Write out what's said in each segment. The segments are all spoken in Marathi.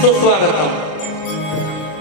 सुस्वागतम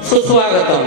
सुस्वागतम।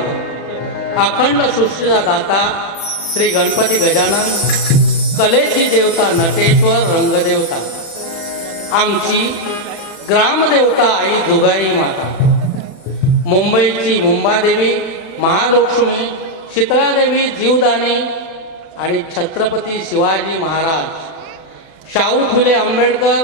अखंड सृष्टीचा दाता श्री गणपती गजानन, कलेची देवता नटेश्वर रंगदेवता, आमची ग्रामदेवता आई दुगाई माता, मुंबईची मुंबादेवी महालक्ष्मी, शीतळादेवी जीवदानी आणि छत्रपती शिवाजी महाराज, शाहू फुले आंबेडकर,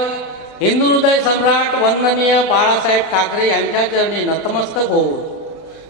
हिंदू हृदय सम्राट वंदनीय बाळासाहेब ठाकरे यांच्या चरणी नतमस्तक होऊ,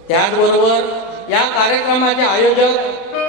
त्याचबरोबर या कार्यक्रमाचे आयोजक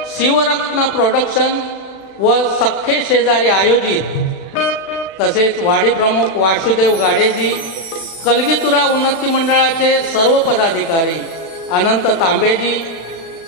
शिवरत्न प्रोडक्शन व सख्खे शेजारी आयोजित तसेच वाडी प्रमुख वासुदेव गाडेजी, कलगीतुरा उन्नती मंडळाचे सर्व पदाधिकारी, अनंत तांबेजी,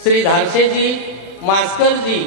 श्री धारशेजी, मास्करजी,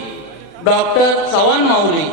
डॉक्टर चव्हाण माऊली,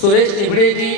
सुरेश तिबडेजी,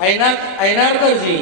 ऐनाडकरजी,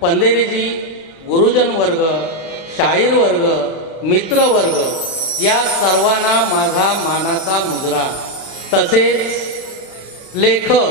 पंधेरीजी, गुरुजन वर्ग, शाहीर वर्ग, मित्र वर्ग या सर्वांना माझा मानाचा मुजरा। तसेच लेखक,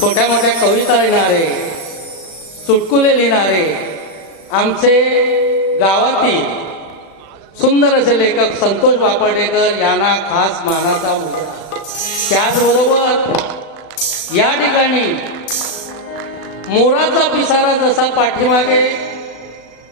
छोट्या मोठ्या कविता लिहिणारे, चुटकुले लिहिणारे, आमचे गावातील सुंदर असे लेखक संतोष बापडेकर यांना खास मानाचा मुजरा। त्याचबरोबर या ठिकाणी मोराचा पिसारा जसा पाठीमागे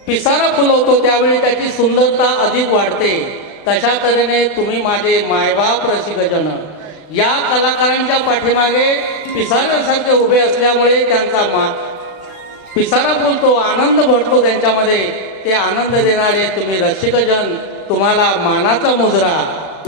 पिसारा फुलवतो त्यावेळी त्याची सुंदरता अधिक वाढते, तशा तऱ्हेने तुम्ही माझे मायबाप रसिकजन या कलाकारांच्या पाठीमागे पिसाऱ्यासारखे उभे असल्यामुळे त्यांचा पिसारा फुलतो, आनंद भरतो त्यांच्यामध्ये, ते आनंद देणारे तुम्ही रसिकजन, तुम्हाला मानाचा मुजरा।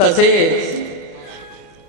तसेच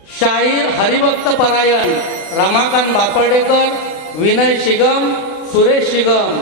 शाहीर हरिभक्त परायण रमाकांत बापर्डेकर, विनय शिगम, सुरेश शिगम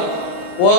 व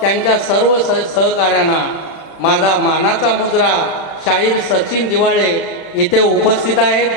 त्यांच्या सर्व सहकार्यांना माझा मानाचा मुजरा। शाहीर सचिन दिवाळे इथे उपस्थित आहेत,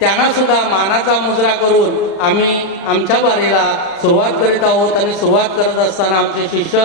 त्यांना सुद्धा मानाचा मुजरा करून आम्ही आमच्या बारीला सुरुवात करीत आहोत। आणि सुरुवात करत असताना आमचे शिष्य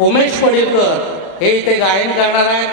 उमेश पडीलकर हे इथे गायन करणार आहेत।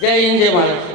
जय हिंद, जय महाराष्ट्र।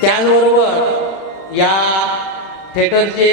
त्याचबरोबर या थिएटरची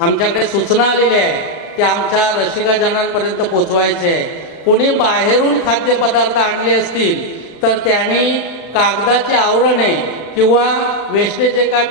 आमच्याकडे सूचना आलेली आहे, ते आमच्या रसिकजनांपर्यंत पोहोचवायचे आहे। कोणी बाहेरून खाद्यपदार्थ आणले असतील तर त्यांनी कागदाचे आवरणे किंवा वेस्टेजचे काय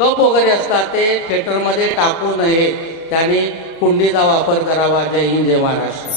कप वगैरे असतात ते थिएटरमध्ये टाकू नये, त्यांनी कुंडीचा वापर करावा। जय हिंद, जय महाराष्ट्र।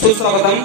सुस्वागतम।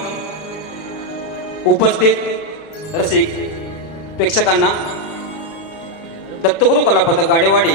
उपस्थित रसिक प्रेक्षकांना दत्तगुरु कलापथक गाडेवाडी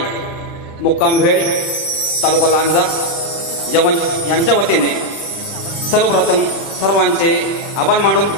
मुक्काम भेड तालुका लांजा जवन यांच्या वतीने सर्वप्रथम सर्वांचे आभार मानून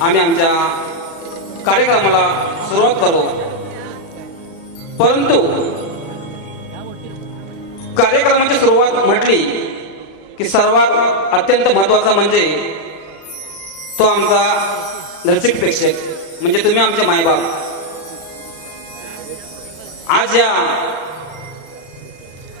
आम्ही आमच्या कार्यक्रमाला सुरुवात करू। परंतु कार्यक्रमाची सुरुवात म्हटली की सर्वात अत्यंत महत्त्वाचा म्हणजे तो आमचा रसिक प्रेक्षक, म्हणजे तुम्ही आमचे मायबाप। आज या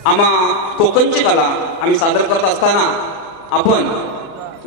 आम्हा कोकणची कला आम्ही सादर करत असताना आपण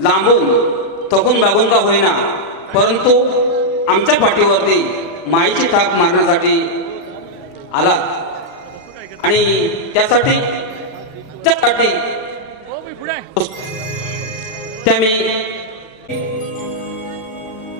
लांबून थकून लागून का होईना, परंतु आमच्या पाठीवरती माईची थाप मारण्यासाठी आला आणि त्यासाठी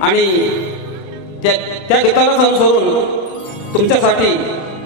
आणि त्या गीताला अनुसरून तुमच्यासाठी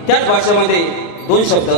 त्याच भाषेमध्ये दोन शब्द।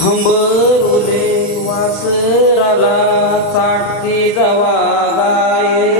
हंबरुले वासराला चाटती जवा गाय,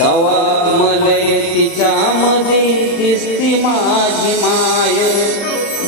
तवा मले तिच्या मधी दिसती माझी माय,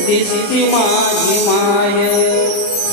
दिसती माझी माय।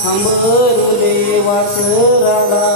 हंबरुले वासराला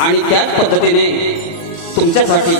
आणि त्याच पद्धतीने तुमच्यासाठी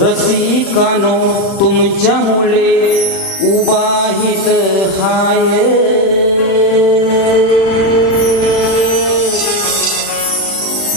रसिकानो तुमच्यामुळे उबाहित हाय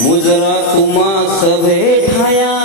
मुजरा तुम्हा सभे ठाया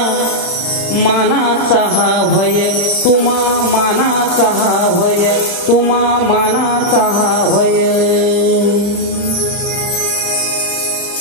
मानाचा हा भय तुम्हा मानाचा हा भय तुम्हा मानाचा हा भय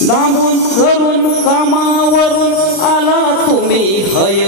लांबून घरून कामावरून आला तुम्ही हय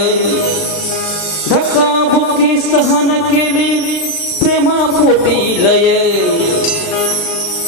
धक्काबुक्की सहन केली प्रेमापोटी लय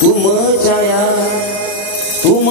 तुम जाया तुम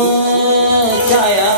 जाया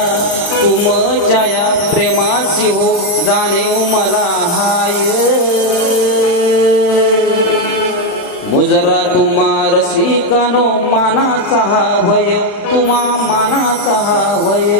तुम जाया प्रेमाची हो जाणीव मला हाय मुजरा तुम्हा रसिकानो मानाचा हा भय तुम्हा मानाचा हा भय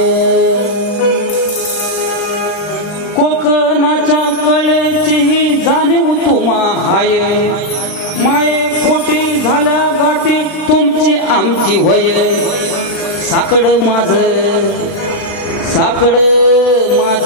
कोकणाच्या कळेचीही जाणीव तुम्हा हाय माये पोटी झाल्या गाठी तुमची आमची वय साकड माझ साकड माझ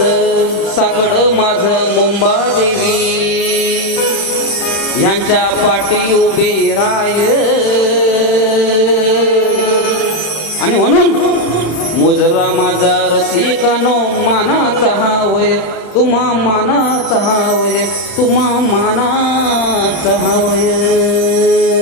साकड माझ मुंबादेवी यांच्या पाठी उभी राय आणि म्हणून मुजरा माझा रसिकानो मानाचा हा वय तुम्हा मानाचा हा वय तुम्हा मानाचा हा वय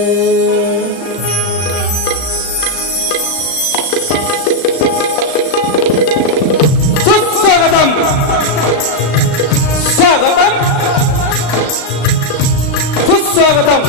स्वागतम सुस्वागतम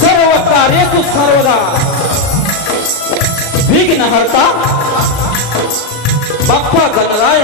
सर्व कार्येषु सर्वदा विघ्नहर्ता बाप्पा गणराय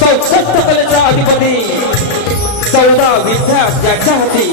64 कलेचा अधिपती 14 विद्या ज्याच्या हाती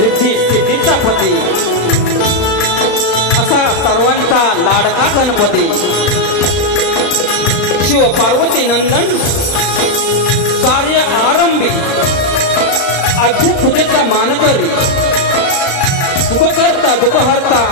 रिद्धी सिद्धीचा पती असा सर्वांचा लाडका गणपती शिव पार्वती नंदन कार्य आरंभी अद्भुतेचा मानकरी सुखकर्ता दुःखहर्ता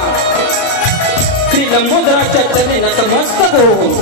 श्री लंबोदराच्या चरणी नतमस्तक होऊन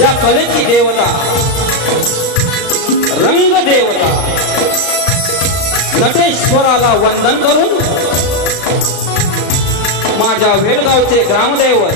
या कलेची देवता रंग देवता नटेश्वराला वंदन करून माझ्या वेळगावचे ग्रामदैवत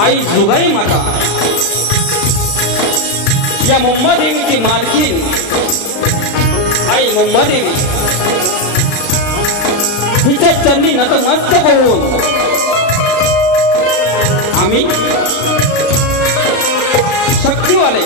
आई जुगाई माता या मुंबादेवीची मालकीन आई मुंबादेवी हिच्या चरणी नतमस्तक होऊन आम्ही शक्तीवाले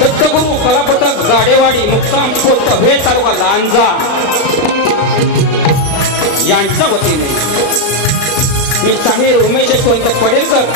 दत्तगुरु कलापथक गाडेवाडी मुक्काम पोस्ट भेट तालुका लांजा यांच्या वतीने मी शाहीर उमेश यशवंत पडेलकर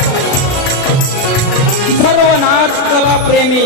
सर्व नाच कला प्रेमी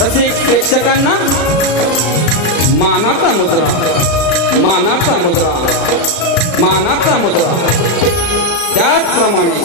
रसिक प्रेक्षकांना मानाचा मुद्रा मानाचा मुद्रा मानाचा मुद्रा त्याचप्रमाणे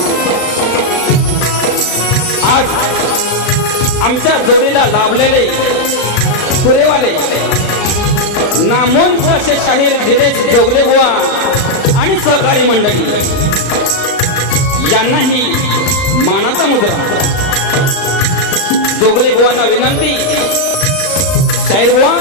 आज आमच्या जोडीला लाभलेले पुरेवाले नामवंत असे शाहीर धीरेश जोगले बुवा आणि सहकारी मंडळी यांनाही मानाचा मुद्रा जोगले बुवांना विनंती शाहीर बुवा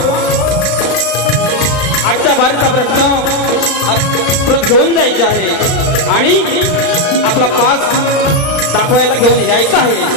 आजच्या भारताचा प्रश्न घेऊन जायचे आहे आणि आपला पास दाखवायला घेऊन यायचा आहे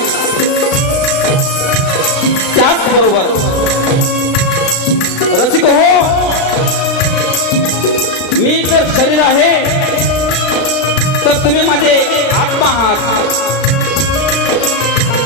त्याचबरोबर रसिक हो मी जर शरीर आहे तर तुम्ही माझे आत्मा आहात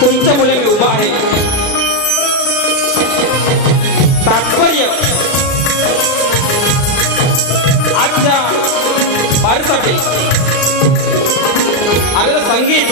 तुमच्या मुले मी उभा आहे तात्पर्य आजच्या बारीसाठी आलेलं संगीत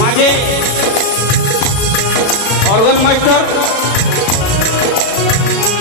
माझे ऑर्गन मास्टर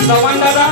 चव्हाण दादा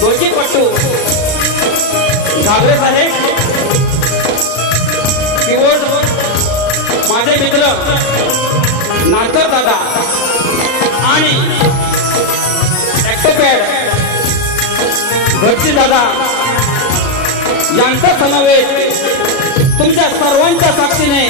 दोषीपट्टू घागरे साहेब कीबोर्ड माझे मित्र नातर दादा आणि ऍक्टोपॅड भटजी दादा यांचा समावेश तुमच्या सर्वांच्या साक्षीने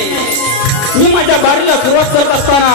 मी माझ्या बारीला सुरुवात करत असताना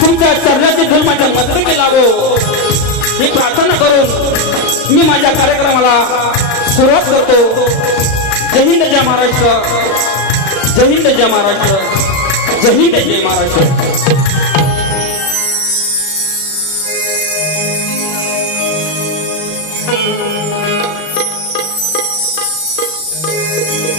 तुमच्या चरणाची धूल माझ्या मस्तकी लागो ही प्रार्थना करून मी माझ्या कार्यक्रमाला सुरुवात करतो. जय हिंद जय महाराष्ट्र, जय हिंद जय महाराष्ट्र, जय हिंद जय महाराष्ट्र.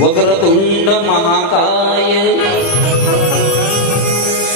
वक्रतुंड महाकाय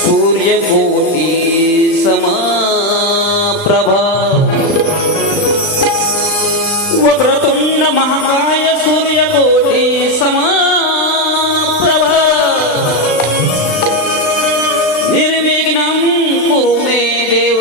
सूर्यकोटी समप्रभा. वक्रतुंड महाकाय सूर्यकोटी समप्रभा. निर्विघ्नं कुरु मे देव.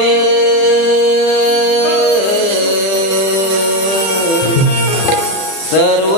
सर्व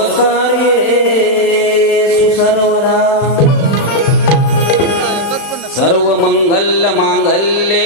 सर्व मंगल मांगल्ये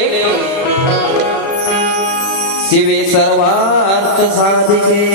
शिवे सर्वार्थ साधिके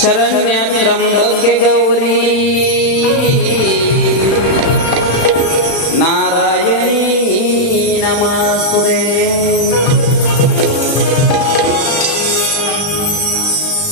शरण्य त्र्यंबके गौरी नारायणी नमस्तुते.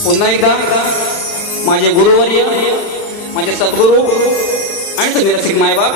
पुन्हा एकदा माझे गुरुवर्य माझे सद्गुरू आणि सगळे रसिक मायबाप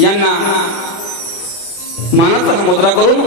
यांना मानाचा मुद्रा करून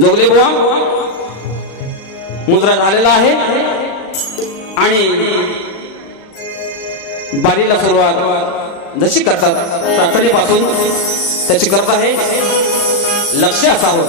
जोगले बुवा मुद्रा झालेला आहे आणि बारीला सुरुवात जशी करतात प्रार्थनेपासून त्याची करत आहे. लक्ष असावं.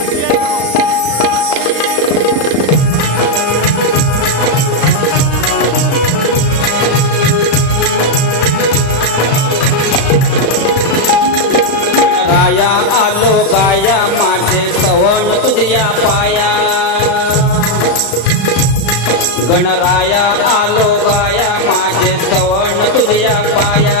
गणराया आलो गाया माझे स्तवन तुझ्या पाया.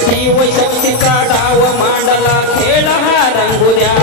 शिवशक्तीचा डाव मांडला खेळ हा रंगुद्या.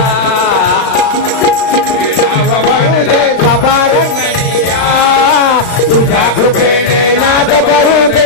तुझ्या कृपेने नाद करू दे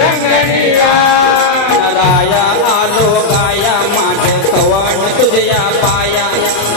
रंगणिया. गणराया आलो गाया माझे स्तवन तुझ्या पाया.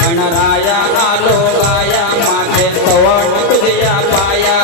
गणराया आलो गाया माझे स्तवन तुझ्या पाया.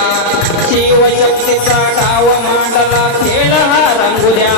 शिवशक्तीचा डाव मांडला खेळ हा रंगुद्या.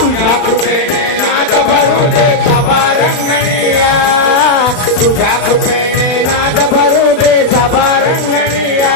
तुझ्या कृपेने नाद भरू दे सभा रंगणिया. तुझ्या कृपेने नाद भरू दे सभा रंगणिया.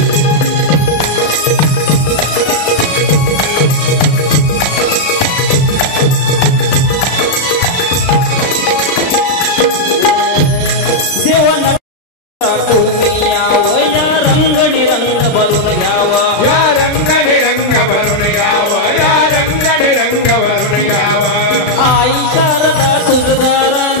आई शारदा तुझदारण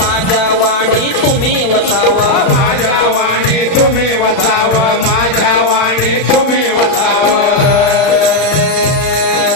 माझ्या वाणी तुम्ही वसावा माझ्या वाणी तुम्ही वसावा माझ्या वाणी तुम्ही वसावा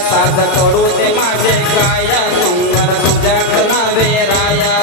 साध करू दे माझे काया सुंदर तुझ्याच नावे राया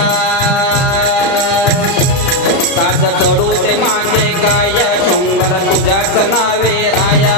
साध करू दे माझे काया सुंदर तुझ्याच नावे राया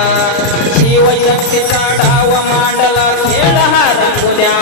शिवशक्तीचा डाव मांडला खेळ हा रंगुद्या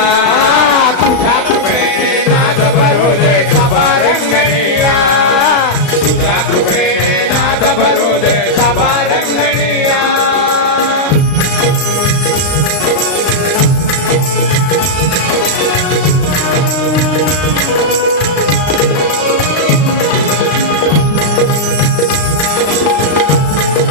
तुझ्या कृपेने नाद भरू दे सभा रंगणीया तुझ्या कृपेने नाद भरू दे सभा रंगणीया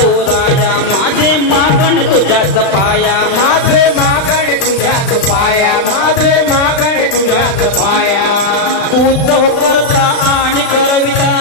माझे मागण तुझ्याच पाया माझे मागणे तुझ्याच पाया माझे मागणे तुझ्याच पाया उत्सव करता आणि करविता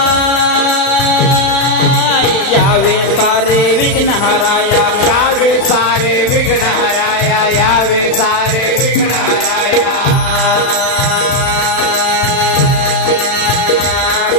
यावे सारे विघ्न हराया यावे सारे विघ्न हराया यावे सारे विघ्न हराया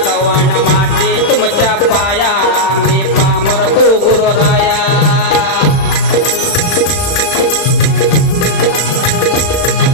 कवाण माती तुमच्या पाया मी पामर तू गुरुराया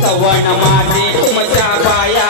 कवाण माती तुमच्या पाया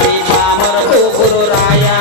मी पामर तू गुरुराया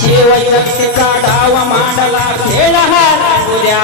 शिवशक्तीचा डाव मांडला खेळ हा रंगुद्या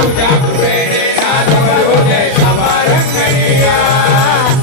तुझ्या कृपेने नाद भरू दे सभा रंगणीया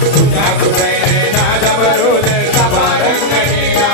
तुझ्या कृपेने नाद भरू दे सभा रंगणीया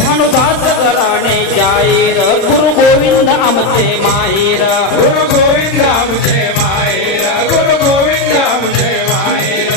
भानुदास घराणे जाईर गुरु गोविंद आमचे माहीर गुरु गोविंद आमचे माहेर गुरु गोविंद आमचे माहेर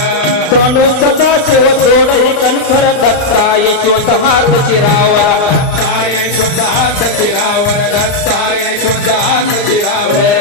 तनु सदा शिव सोडही कणखर दत्ता यशोत हात चिरावा दत्ताय शुद्ध हात चिरावर दत्ताय शुद्ध हात चिरावर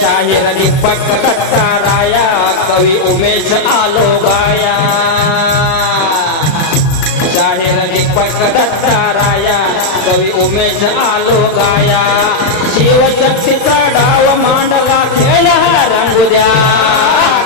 शाहीर दीपक दत्ता राया कवी उमेश आलो गाया शाहीर दीपक दत्ता राया कवी उमेश आलो गाया शिवशक्तीचा डाव मांडला खेळ हा रंगुद्या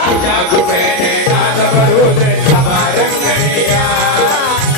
तुझ्या कृपेने नाद भरू दे सभा रंगणीया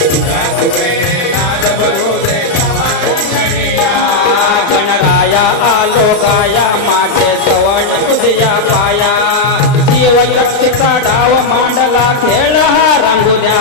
तुझ्या कृपेने नाद भरू दे सभा रंगणीया गणराया आलो गाया माझे सवण तुझ्या पाया शिवशक्तीचा डाव मांडला खेळ हा रंगुद्या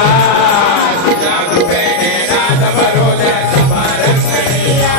तुझ्या कृपेने नाद भरू दे सभा रंगणीया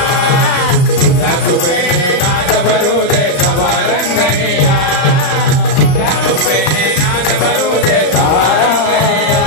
तुझ्या कृपेने नाद भरू दे सभा रंगणीया तुझ्या कृपेने नाद भरू दे सभा रंगणीया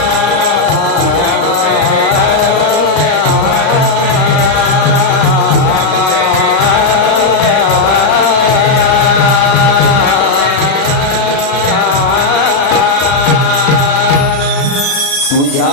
तुझ्या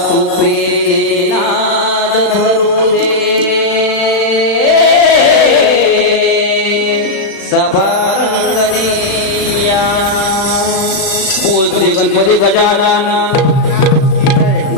कृपेने नाद भरू दे सभा रंगणीया बोल श्री गणपती गजानन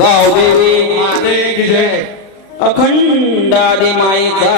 गाव देवी माते की जय अखंड आदि माईचा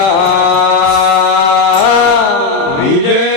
विजय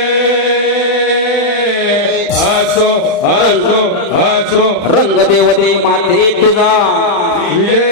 असो असो असो रंगदेवते माते तुझा विजय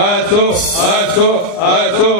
असो असो असो